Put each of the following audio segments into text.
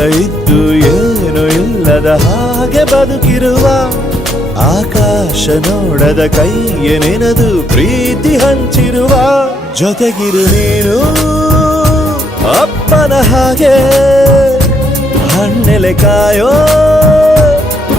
ಇದ್ದು ಏನು ಇಲ್ಲದ ಹಾಗೆ ಬದುಕಿರುವ ಆಕಾಶ ನೋಡದ ಕೈಯ ನೆನೆದು ಪ್ರೀತಿ ಹಂಚಿರುವ ಜೊತೆಗಿರು ನೀನು ಅಪ್ಪನ ಹಾಗೆ ಹಣ್ಣೆಲೆ ಕಾಯೋ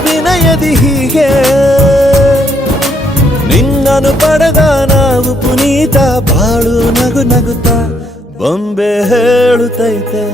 ವಿನಯದಿ ಹೀಗೆ ನಿನ್ನನು ಪಡೆದ ನಾವು ಪುನೀತ ಬಾಳು ನಗು ನಗುತ್ತಾ ಬೊಂಬೆ ಹೇಳುತ್ತೈತೆ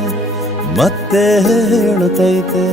ಮತ್ತೆ ಹೇಳುತ್ತೈತೆ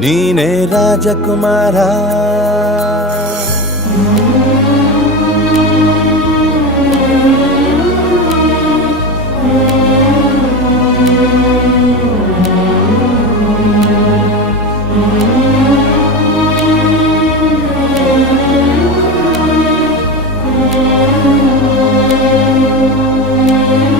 ನೀನೇ ರಾಜಕುಮಾರ.